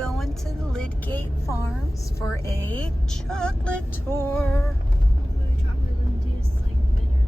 going to the Lydgate Farms for a chocolate tour. Hopefully the chocolate doesn't taste like bitter.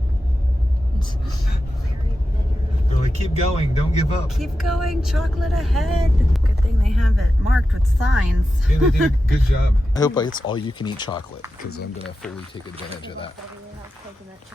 Very bitter. They're like, keep going, don't give up. Keep going, chocolate ahead. Good thing they have it marked with signs. Yeah, they did a good job. I hope it's all you can eat chocolate because I'm going to fully take advantage of that.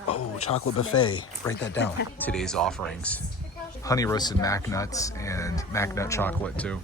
Oh, chocolate buffet. Write that down. Today's offerings. Honey roasted mac nuts and mac nut chocolate too.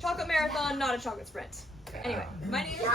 Chocolate marathon, not a chocolate sprint. Anyway, my name is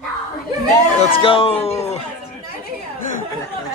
Let's go!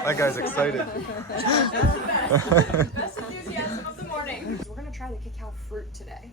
That guy's excited. Best enthusiasm of the morning. We're gonna try the cacao fruit today.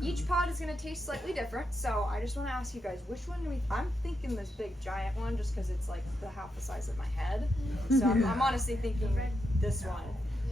Each pod is gonna taste slightly different, so I just want to ask you guys, which one do we? I'm thinking this big giant one, just because it's like the half the size of my head. So I'm honestly thinking this one,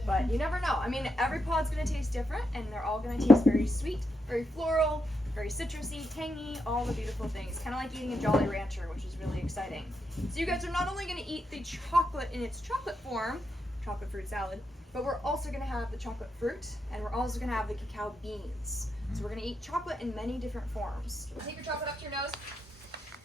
but you never know. I mean, every pod's gonna taste different, and they're all gonna taste very sweet, very floral, very citrusy, tangy, all the beautiful things. Kind of like eating a Jolly Rancher, which is really exciting. So you guys are not only gonna eat the chocolate in its chocolate form, chocolate fruit salad, but we're also gonna have the chocolate fruit, and we're also gonna have the cacao beans. So we're gonna eat chocolate in many different forms. Take your chocolate up to your nose.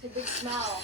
Take a big smell.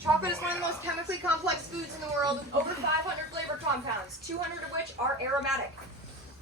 Chocolate is one of the most chemically complex foods in the world with over 500 flavor compounds, 200 of which are aromatic.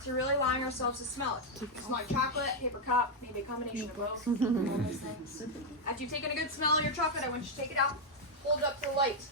So we're really allowing ourselves to smell it. Smell your chocolate, paper cup, maybe a combination of both. All those things. After you've taken a good smell of your chocolate, I want you to take it out, hold it up to the light.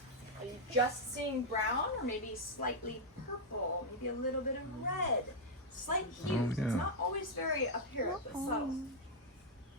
Are you just seeing brown or maybe slightly purple, maybe a little bit of red? Slight hues. It's not always very apparent, but subtle.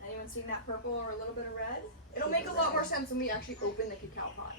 Anyone seeing that purple or a little bit of red? It'll make a lot more sense when we actually open the cacao pod.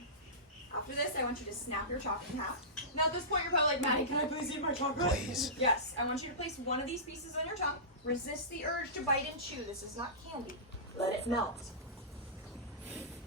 After this, I want you to snap your chocolate in half. Now at this point, you're probably like, Maddie, can I please eat my chocolate? Please. Yes, I want you to place one of these pieces on your tongue. Resist the urge to bite and chew. This is not candy. Let it melt.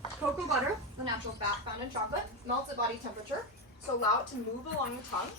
Cocoa butter, the natural fat found in chocolate, melts at body temperature, so allow it to move along the tongue.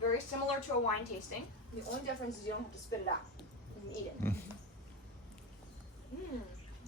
Very similar to a wine tasting. The only difference is you don't have to spit it out. You can eat it.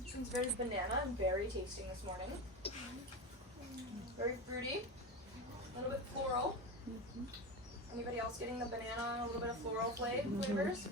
This one's very banana and very tasting this morning. Very fruity. A little bit floral. Anybody else getting the banana, a little bit of floral flavors?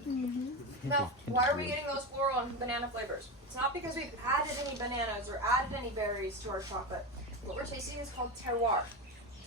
Now, why are we getting those floral and banana flavors? It's not because we've added any bananas or added any berries to our chocolate. What we're tasting is called terroir.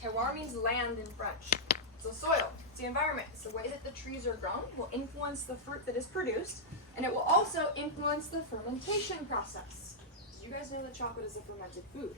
Terroir means land in French. It's the soil, it's the environment, it's the way that the trees are grown will influence the fruit that is produced, and it will also influence the fermentation process. Did you guys know that chocolate is a fermented food?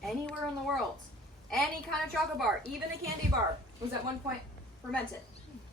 Anywhere in the world, any kind of chocolate bar, even a candy bar, was at one point fermented.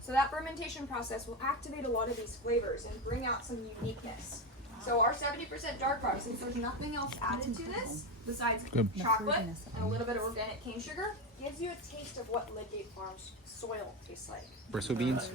So that fermentation process will activate a lot of these flavors and bring out some uniqueness. So our 70% dark bar, since there's nothing else added to this besides chocolate and a little bit of organic cane sugar, gives you a taste of what Lydgate Farms soil tastes like. Bristle beans?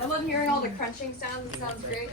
I love hearing all the crunching sounds. It sounds great.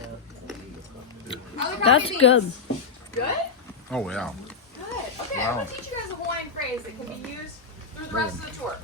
That's good. Good? Oh, yeah. Good. Okay, I'm going to teach you guys a Hawaiian phrase that can be used through the rest of the tour.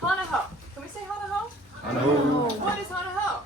Hana ho. Can we say hana ho? I know. What is hana ho?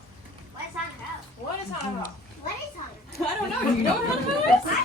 What's on ho? What is hana ho? What is on I don't know. Do you know what hana ho is? I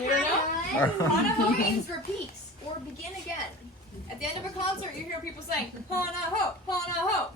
You don't know? Hana ho means repeat or begin again. At the end of a concert, you hear people saying hana ho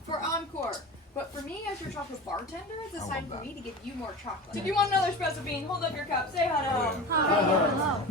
for encore. But for me, as your chocolate bartender, it's a sign for me to give you more chocolate. So if you want another espresso bean, hold up your cup, say hana ho.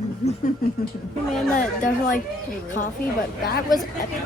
Man, that doesn't like coffee, but that was epic.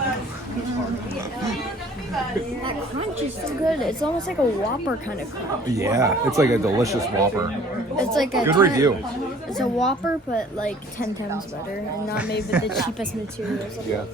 That crunch is so good. It's almost like a Whopper kind of crunch. Yeah, it's like a delicious Whopper. It's like a Good review. It's a Whopper, but like 10 times better, and not made with the cheapest materials. Yeah.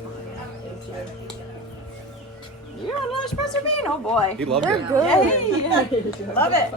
You want another espresso bean? Oh boy. He loved They're it. good. Yay. Love it.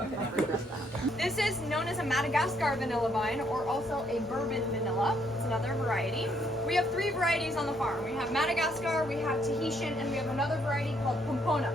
This is known as a Madagascar vanilla vine, or also a bourbon vanilla. It's another variety. We have 3 varieties on the farm. We have Madagascar, we have Tahitian, and we have another variety called Pompona.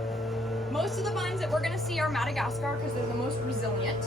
Most of the vines that we're going to see are Madagascar because they're the most resilient.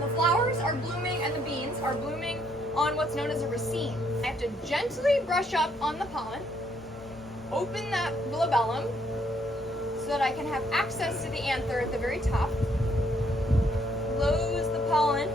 The flowers are blooming and the beans are blooming on what's known as a raceme. I have to gently brush up on the pollen, open that labellum so that I can have access to the anther at the very top. Close the pollen,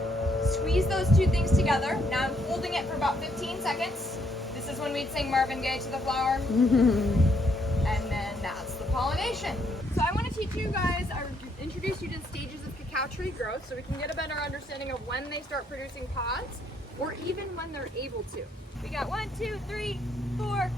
squeeze those 2 things together. Now I'm holding it for about 15 seconds. This is when we'd sing Marvin Gaye to the flower. And then that's the pollination. So I want to teach teach you guys, or introduce you to the stages of cacao tree growth so we can get a better understanding of when they start producing pods or even when they're able to. We got 1, 2, 3, 4,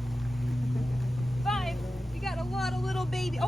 5. We got a lot of little baby,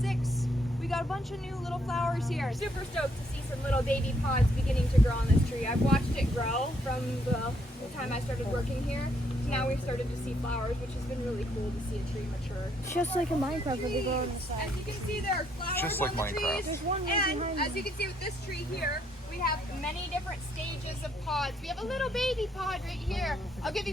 6. We got a bunch of new little flowers here. Super stoked to see some little baby pods beginning to grow on this tree. I've watched it grow from the time I started working here. Now we've started to see flowers, which has been really cool to see a tree mature. Just like a Minecraft where they grow on the side. As you can see, there are flowers Just like on the Minecraft. trees. There's one right And behind as me. you can see with this tree here, we have many different stages of pods. We have a little baby pod right here. I'll give you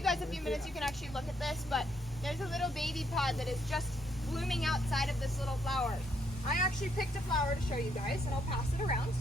guys a few minutes. You can actually look at this, but there's a little baby pod that is just blooming outside of this little flower. I actually picked a flower to show you guys, and I'll pass it around.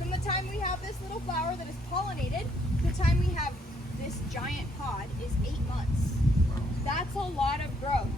From the time we have this little flower that is pollinated, to the time we have this giant pod is 8 months. That's a lot of growth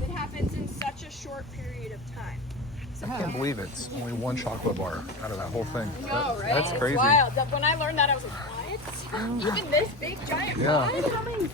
that happens in such a short period of time. So, I can't believe it's only one chocolate bar out of that whole thing. no, right? That's crazy. It's wild. When I learned that, I was like, what? Even this big giant Yeah. pod? How many?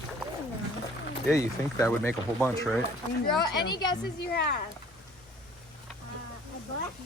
Yeah, you think that would make a whole bunch, right? Girl, any guesses you have?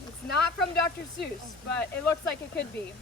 It's not from Dr. Seuss, but it looks like it could be.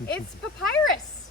It's papyrus.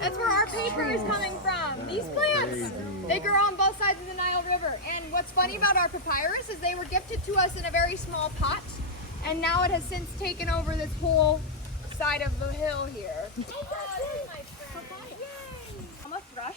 That's where our paper is coming from. These plants, they grow on both sides of the Nile River. And what's funny about our papyrus is they were gifted to us in a very small pot, and now it has since taken over this whole side of the hill here. I'm a thrush.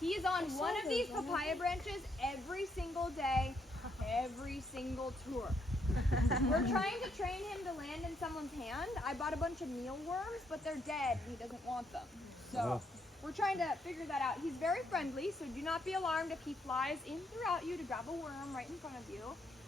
He is on one of these papaya branches every single day, every single tour. We're trying to train him to land in someone's hand. I bought a bunch of mealworms, but they're dead and he doesn't want them. So we're trying to figure that out. He's very friendly, so do not be alarmed if he flies in throughout you to grab a worm right in front of you.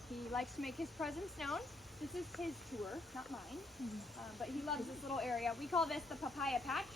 He likes to make his presence known. This is his tour, not mine. But he loves this little area. We call this the papaya patch,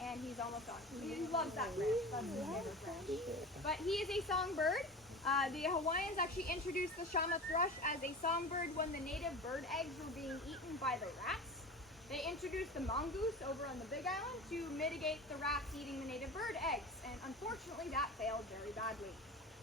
and he's almost on. He loves that branch. That's his favorite branch. But he is a songbird. The Hawaiians actually introduced the Shama thrush as a songbird when the native bird eggs were being eaten by the rats. They introduced the mongoose over on the Big Island to mitigate the rats eating the native bird eggs, and unfortunately that failed very badly.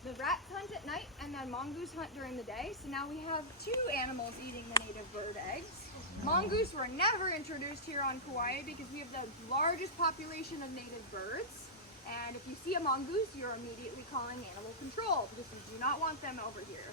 The rats hunt at night and the mongoose hunt during the day, so now we have 2 animals eating the native bird eggs. Mongoose were never introduced here on Kauai because we have the largest population of native birds. And if you see a mongoose, you're immediately calling animal control because we do not want them over here.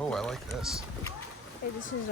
Oh, I like this. Hey, this is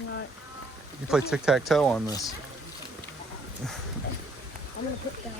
not. You play tic-tac-toe on this. I'm gonna put down.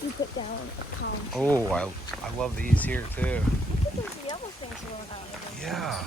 You put down a column. Oh, I love these here too. Look at those yellow things rolling out of them. Yeah.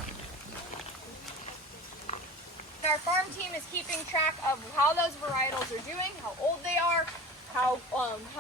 Our farm team is keeping track of how those varietals are doing, how old they are, how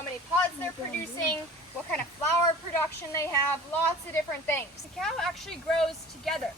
many pods they're producing, what kind of flower production they have, lots of different things. Cacao actually grows together.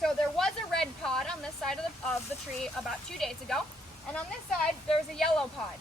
So there was a red pod on this side of the tree about 2 days ago, and on this side there's a yellow pod.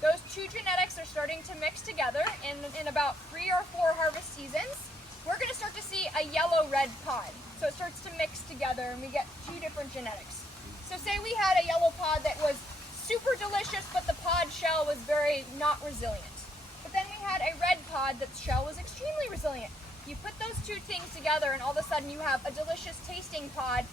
Those 2 genetics are starting to mix together in about 3 or 4 harvest seasons. We're going to start to see a yellow-red pod. So it starts to mix together and we get 2 different genetics. So say we had a yellow pod that was super delicious, but the pod shell was very not resilient. But then we had a red pod that shell was extremely resilient. You put those 2 things together and all of a sudden you have a delicious tasting pod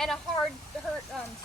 and a hard,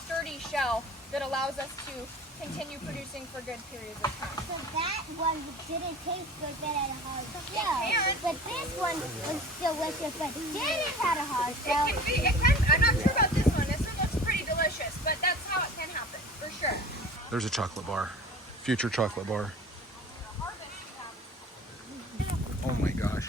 sturdy shell that allows us to continue producing for good periods of time. So that one didn't taste good, but had a hard shell. can. But this one was delicious, but didn't have a hard shell. I'm not sure about this one. This one looks pretty delicious, but that's how it can happen, for sure. There's a chocolate bar. Future chocolate bar. Oh my gosh.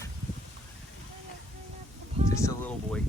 Just a little boy.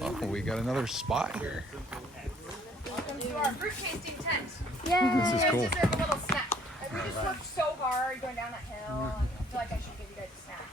Oh, we got another spot here. Welcome to our fruit tasting tent. Yeah. This is cool. You guys deserve a little snack. We just worked so hard going down that hill. And I feel like I should give you guys a snack.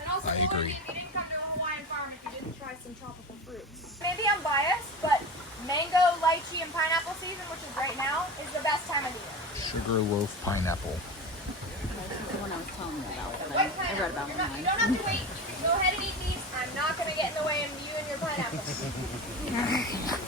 And also, I agree. you didn't come to a Hawaiian farm if you didn't try some tropical fruits. Maybe I'm biased, but mango, lychee, and pineapple season, which is right now, is the best time of the year. Sugar loaf pineapple. The one I was telling you about. What I read about you mine. don't have to wait. You can go ahead and eat these. I'm not going to get in the way of you and your pineapples.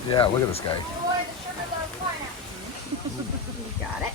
Yeah, look at this guy. Enjoy the sugar loaf pineapple. You got it.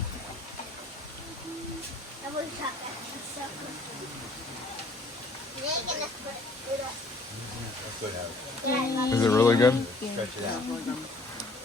Is it really good?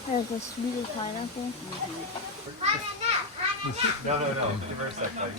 There's a sweet pineapple. No. Give her a sec, buddy.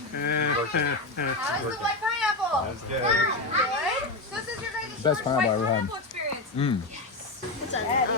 How's the white pineapple? That's good. Good. This is your guys' Best first pineapple I white ever had. pineapple experience. These These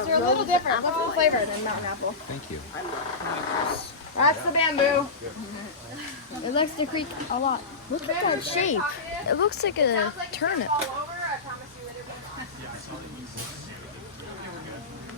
are a little different flavor than mountain apple. Thank you. That's the bamboo. It likes to creak a lot. Look at that shape. It looks like a turnip. All over. I promise you it'll be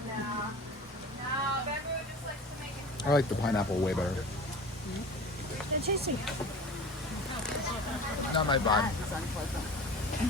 No, bamboo just likes to make it. I like the pineapple way better. It tastes like Not my vibe.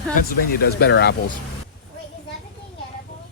Pennsylvania does better apples. Wait, is everything edible?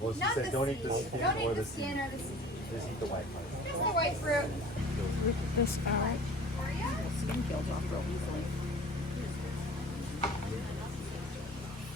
Well, she Not said the don't eat the seed. skin Don't or eat the the seed. skin or the seed. Just eat the white part. Just the white fruit. this guy. Skin peels off real easily.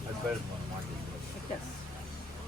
That's better than one market. Like this.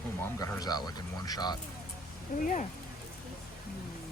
Oh, Mom got hers out like in one shot. Oh yeah.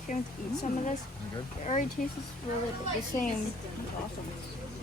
Can we eat some of this? You good? It already tastes really the same.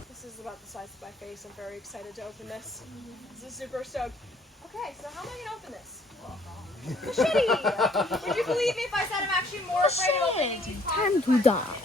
This is about the size of my face. I'm very excited to open this. This is super stoked. Okay, so how am I gonna open this? Machete! Would you believe me if I said I'm actually more afraid of opening these Time pots to die.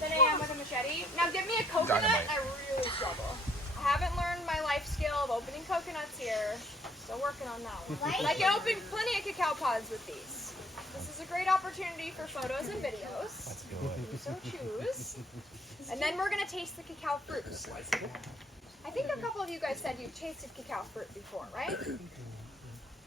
than I am with a machete? Now give me a coconut, Dynamite. I really struggle. I haven't learned my life skill of opening coconuts here. Still working on that one. I can open plenty of cacao pods with these. This is a great opportunity for photos and videos. Let's go. If you so choose. And then we're gonna taste the cacao fruit. I think a couple of you guys said you've tasted cacao fruit before, right? A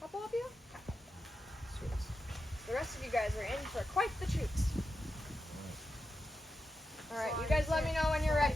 couple of you? The rest of you guys are in for quite the treat. Alright, you guys let me know when you're ready.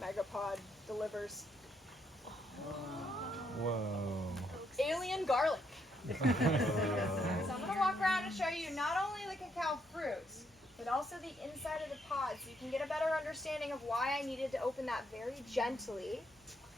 Megapod delivers Whoa. alien garlic. So I'm going to walk around and show you not only the cacao fruits, but also the inside of the pod so you can get a better understanding of why I needed to open that very gently,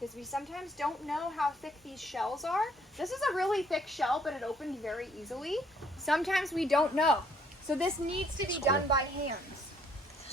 because we sometimes don't know how thick these shells are. This is a really thick shell, but it opened very easily. Sometimes we don't know. So this needs to be done by hand.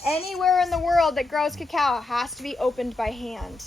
Anywhere in the world that grows cacao has to be opened by hand.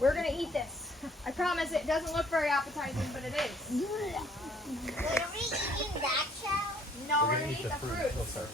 We're going to eat this. I promise it doesn't look very appetizing, but it is. Wait, are we eating that shell? No, We're we're gonna going eat to eat the the fruit. fruit. We'll start.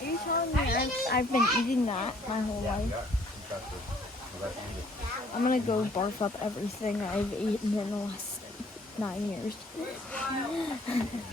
Are you telling me I've been eating that my whole life? I'm gonna go barf up everything I've eaten in the last 9 years.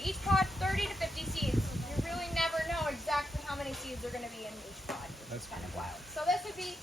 Each pod 30 to 50 seeds. You really never know exactly how many seeds are going to be in each pod. That's kind of wild. So this would be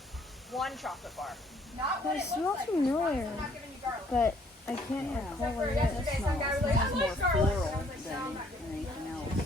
one chocolate bar. Not what It it smells looks like. familiar, I'm not giving you garlic. but I can't recall Except what for it yesterday, is. some guy was like, I More like garlic. And I floral was like, no, I'm than not giving you anything else.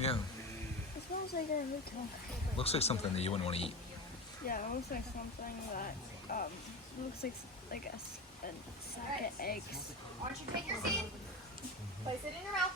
Yeah. It smells like a hotel. Looks like something that you wouldn't want to eat. Yeah, it looks like something that looks like a sack of eggs. Why don't you take your seed, place it in your mouth,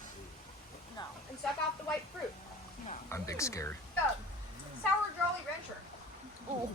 and suck out the white fruit. I'm big scared. Sour jolly rancher. Oh.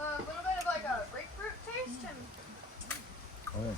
A little bit of like a grapefruit taste and Oh.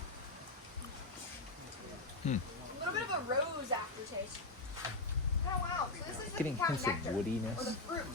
a little bit of a rose aftertaste. Oh wow! So this is the Getting cacao hints of nectar, woodiness. or the fruit.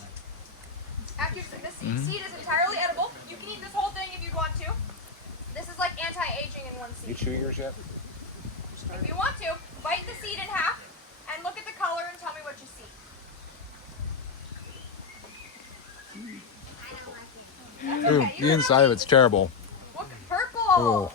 After this seed is entirely edible. You can eat this whole thing if you want to. This is like anti-aging in one You seed. chew yours yet? If you want to, bite the seed in half and look at the color and tell me what you see. That's Ooh, okay. the inside of it's terrible. Look, purple. Oh.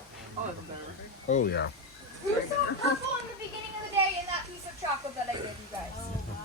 Oh yeah. Who saw purple in the beginning of the day in that piece of chocolate that I gave you guys?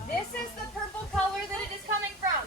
This is the purple color that it is coming from.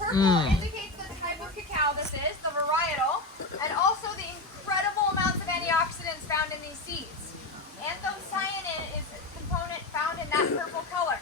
Purple indicates the type of cacao this is, the varietal, and also the incredible amounts of antioxidants found in these seeds. Anthocyanin is a component found in that purple color.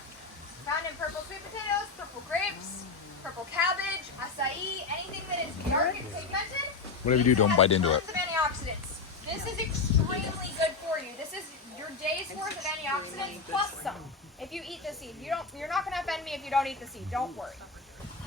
Found in purple sweet potatoes, purple grapes, purple cabbage, acai, anything that is dark and pigmented. Whatever you do, don't bite into it. Tons of antioxidants. This is extremely good for you. This is your day's worth of antioxidants plus some. If you eat the seed, you're not going to offend me if you don't eat the seed. Don't worry.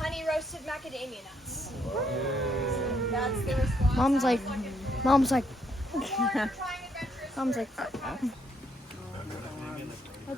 honey roasted macadamia nuts. That's the response. Mom's like, Mom's like, Mom's like, that's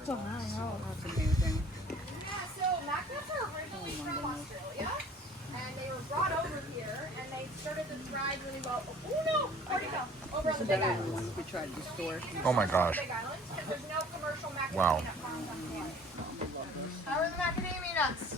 a high house. That's amazing. yeah, so macnuts are originally from Australia, and they were brought over here, and they started to thrive really well. Oh no, where'd it go? Over on the Big Island. Ones we tried at the store. Oh my gosh. Big Island, because there's no commercial macadamia Wow. nut farms on the island. How are the macadamia nuts?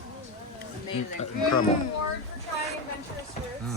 Amazing. Incredible. Reward for trying adventurous fruits.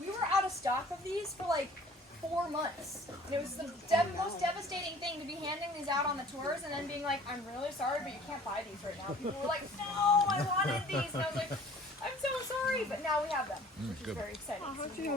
We were out of stock of these for like 4 months. And it was the most devastating thing to be handing these out on the tours and then being like, I'm really sorry, but you can't buy these right now. People were like, no, I wanted these. And I was like, I'm so sorry. But now we have them, which is good. very exciting.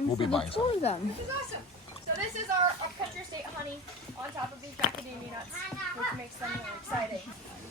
We'll be buying some. them. Which is awesome. So this is our upcountry state honey on top of these macadamia nuts, which makes them really exciting.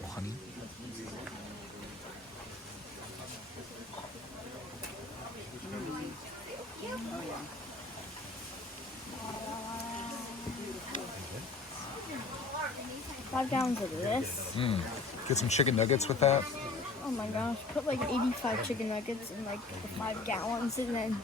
Honey. $5 gallons of this. Get some chicken nuggets with that. Oh my gosh, put like 85 chicken nuggets in like the 5 gallons and then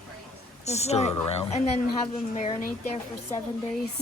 just Stir it around. and then have them marinate there for 7 days.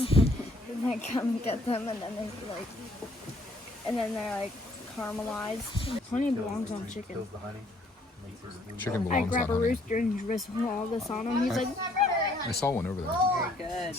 And then come and get them and then they're like caramelized. Honey belongs on chicken. Kills the honey. Makes it smooth. Chicken I belongs grab a on honey. rooster and just put all this on him. He's like, I saw one over there. Good.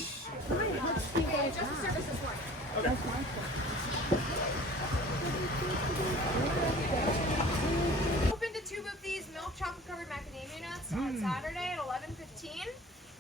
Opened a tube of these milk chocolate covered macadamia nuts on Saturday at 11:15,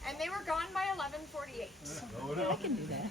and they were gone by 11:48. I can do that.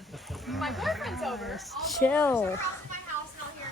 My boyfriend's over. chill. Across my house, and I'll hear.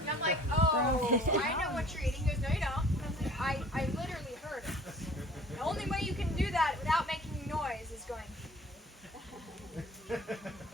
And I'm like, oh, I know what you're eating. He goes, no, you don't. And I'm like, I literally heard it. The only way you can do that without making noise is going.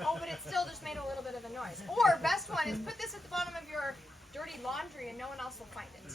Oh, but it still just made a little bit of a noise. Or best one is put this at the bottom of your dirty laundry and no one else will find it.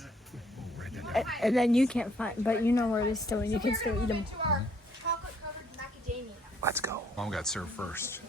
And then you can't find, but you know where it is still, and you can still eat Move them. into our chocolate covered macadamia nuts. Let's go. Mom got served first.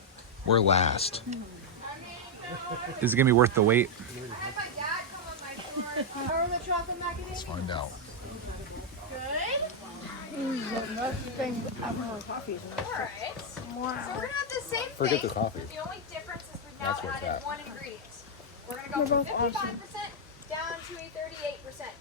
We're last. Is it gonna be worth the wait? I had my dad come on my tour. How are the chocolate macadamia? Let's find out. Good. Alright. So we're gonna have the same Forget thing. the coffee. The only difference is we've now That's what's added that. one ingredient. We're gonna go from 55% down to a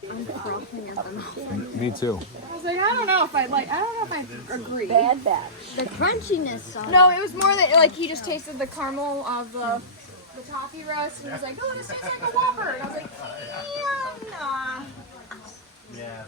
38%. Me too. I was like, I don't know if I agree. Bad batch. The crunchiness on No, it was more that like he just tasted the caramel of the toffee roast and he was like, oh, this tastes like a Whopper. And I was like, yeah, nah. Yeah,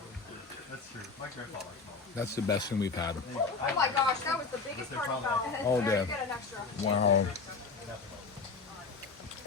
that's true. My grandfather smelled. That's the best thing we've had. Oh my gosh, that was the biggest part about it. All Alright, day. get an extra. Wow.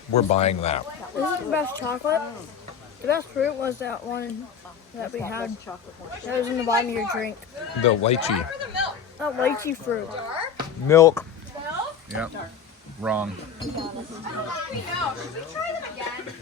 We're buying that. This is the best chocolate. The best fruit was that one that we had. That was in the bottom of your drink. The lychee. For the milk. That lychee fruit. Dark Milk. milk. Yep. Wrong. I don't know. Should we try them again?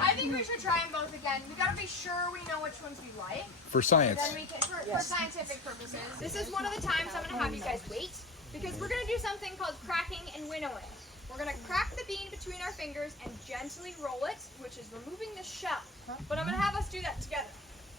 I think we should try them both again. We gotta be sure we know which ones we like. For science. Then we can, for scientific purposes. This is one of the times I'm gonna have you guys wait because we're gonna do something called cracking and winnowing. We're gonna crack the bean between our fingers and gently roll it, which is removing the shell. But I'm gonna have us do that together.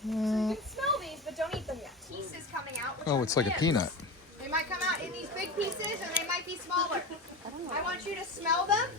So you can smell these, but don't eat them yet. Pieces coming out. Which Oh, are it's like a bananas. peanut. They might come out in these big pieces and they might be smaller. I want you to smell them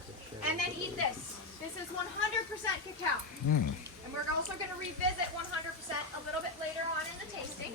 and then eat this. This is 100% cacao. And we're also going to revisit 100% a little bit later on in the tasting.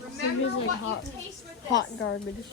Remember what you taste with this. Hot garbage.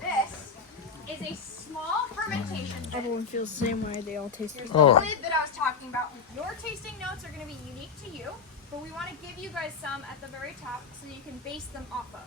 This is a small fermentation. Everyone feels the same way. They all taste There's the the Oh. lid that I was talking about. Your tasting notes are going to be unique to you, but we want to give you guys some at the very top so you can base them off of.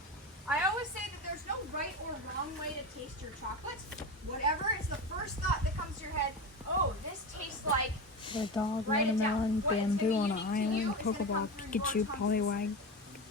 I always say that there's no right or wrong way to taste your chocolate. Whatever is the first thought that comes to your head, oh, this tastes like, The dog, write it down. watermelon, What is bamboo gonna on be an unique to you island, is gonna Pokeball, come through Pikachu, your Poliwag,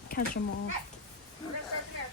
catch 'em all. Okay, we're going to start the marathon.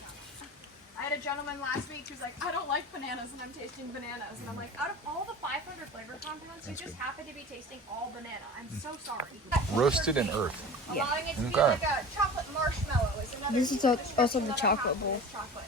I had a gentleman last week who's like, I don't like bananas and I'm tasting bananas. And I'm like, out of all the 500 flavor compounds, you just happen to be tasting all banana. I'm so sorry. Roasted in earth. Allowing it to be Okay. like a chocolate marshmallow is another. This is also the chocolate bowl.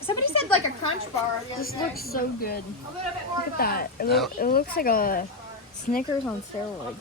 Somebody said like a crunch bar. This looks so good. A little bit more Look at that. It looks like a Snickers on steroids.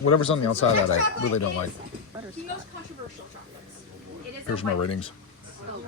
Whatever's on the outside of that, I really don't like. the most controversial chocolates. It is Here's a my white. ratings. Well,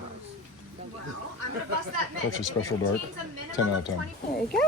I'm gonna bust that myth. That's a special dark. 10 out of 10. There you go.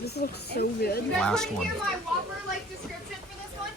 This looks so good. You guys Last want to hear one. my Whopper like description for this one?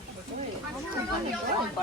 I'm sure I'm not the only one.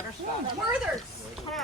Werther's.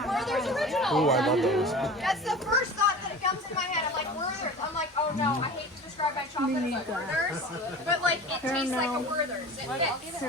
Werther's original. Oh, I love those. That's the first thought that comes in my head. I'm like, Werther's. I'm like, oh no, I hate to describe my chocolate as like Werther's, but like it tastes like a Werther's. It fits.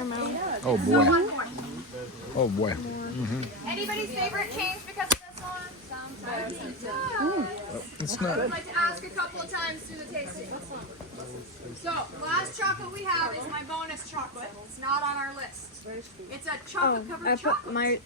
Oh So boy. on point. Oh boy. Anybody's favorite changed because of this one? It's I not. would like to ask a couple of times through the tasting. So, last chocolate we have is my bonus chocolate. It's not on our list. It's a chocolate covered I chocolate. put my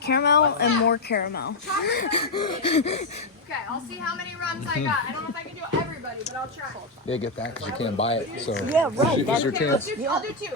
caramel and more caramel. Okay, I'll see how many runs I got. I don't know if I can do everybody, but I'll try. Yeah, get that because you can't buy it. So Yeah, right. Here's your Okay, let's chance. do, I'll do two.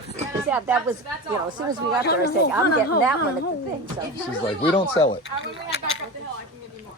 Yeah, that was, That's you know, all. as soon as we That's got all. there, I said, I'm getting that one at the thing, so. If you She's really like, we want don't more, sell it. When we head back up the hill, I can give you more.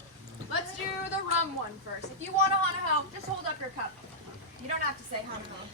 Let's do the rum one first. If you want a Hanaho, just hold up your cup. You don't have to say Hanaho.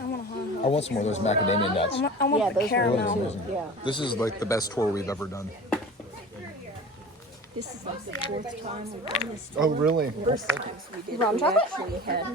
I want a I want some more of those macadamia nuts. I want Yeah, the those are caramel. good too, yeah. This is like the best tour we've ever done. This is like the 4th time we've done this. Oh, really? First times we did Rum it, we chocolate? actually had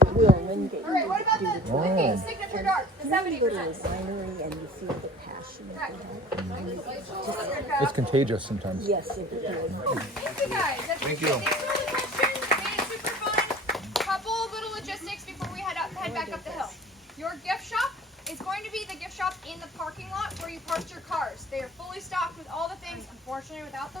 Will Lydgate All right, what about the Lydgate signature dark? The 70%. winery, and you feel the passion that they have. It's contagious sometimes. Yes, it is. Thank you guys. Thank you. Thanks for the questions. Made it super fun. Couple of little logistics before we head back up the hill. Your gift shop is going to be the gift shop in the parking lot where you parked your cars. They are fully stocked with all the things, unfortunately without the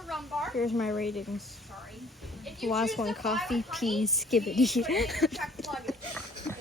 rum bar. Here's my ratings. Sorry. If The you last choose one, to fly coffee, with honey, peas, please skibbity. put it in checked luggage.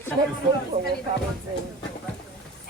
Next April, we'll probably bring,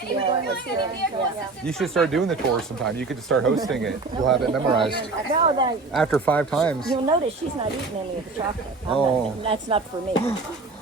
Anybody feeling any vehicle assistance? You should start doing the tour sometime. You could just start hosting it. You'll have it memorized. no, then, After 5 times. you'll notice she's not eating any of the chocolate. Oh. That's not for me.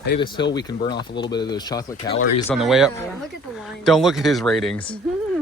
Hey, this hill, we can burn off a little bit of those chocolate calories on the way up. Look at the line. Don't look at his ratings,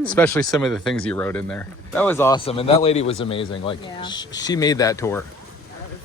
especially some of the things he wrote in there. That was awesome, and that lady was amazing. Like, she made that tour.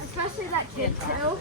Especially that kid too.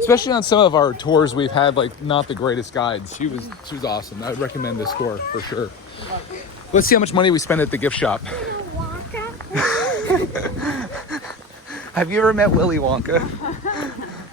Especially on some of our tours, we've had like not the greatest guides. She was awesome. I would recommend this tour for sure. Let's see how much money we spend at the gift shop. Have you ever met Willy Wonka?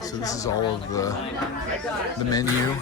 So this is all of the menu.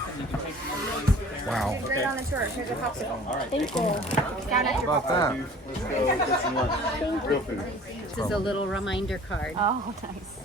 Wow. Great on the tour. Here's a popsicle. Thank you. How about that? This is a little reminder card. Oh, nice.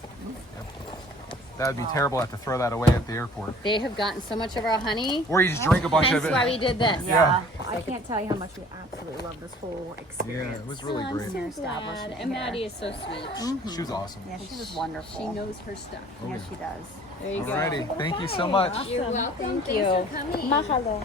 That would be terrible to have to throw that away at the airport. They have gotten so much of our honey. Or you just drink a bunch That's of it. why we did this. Yeah. I can't tell you how much we absolutely love this whole Yeah, experience. it was really I'm great. so glad. And Maddie is so sweet. She was awesome. Yeah, she was wonderful. She knows her stuff. Yeah, she does. There you go. Alrighty, thank you so much. You're welcome. Thank you. Coming. Mahalo.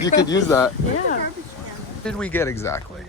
You could use that. Yeah. What did we get exactly?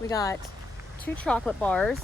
We got 2 chocolate bars,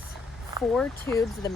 4 tubes of the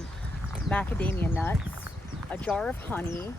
macadamia nuts, a jar of honey,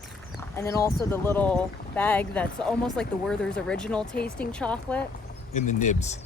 and then also the little bag that's almost like the Werther's original tasting chocolate. In the nibs.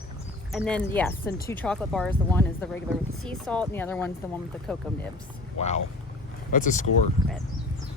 And then, yes, and 2 chocolate bars. The one is the regular with the sea salt, and the other one's the one with the cocoa nibs. Wow. That's a score.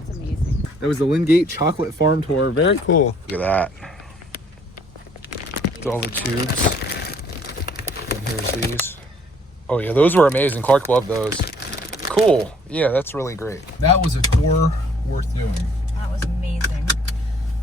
It's amazing. That was the Lydgate Chocolate Farm Tour. Very cool. Look at that. It's all the tubes. And here's these. Oh yeah, those were amazing. Clark loved those. Cool. Yeah, that's really great. That was a tour worth doing. That was amazing.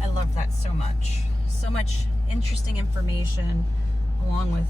I love that so much. So much interesting information, along with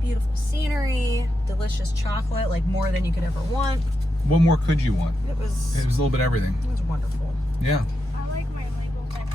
beautiful scenery, delicious chocolate, like more than you could ever want. What more could you want? It was It was a little bit of everything. wonderful. Yeah. I like my Lego type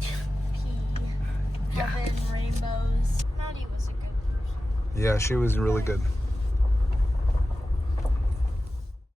pea, heaven, rainbows. Maddie was a good person. Yeah, she was really good.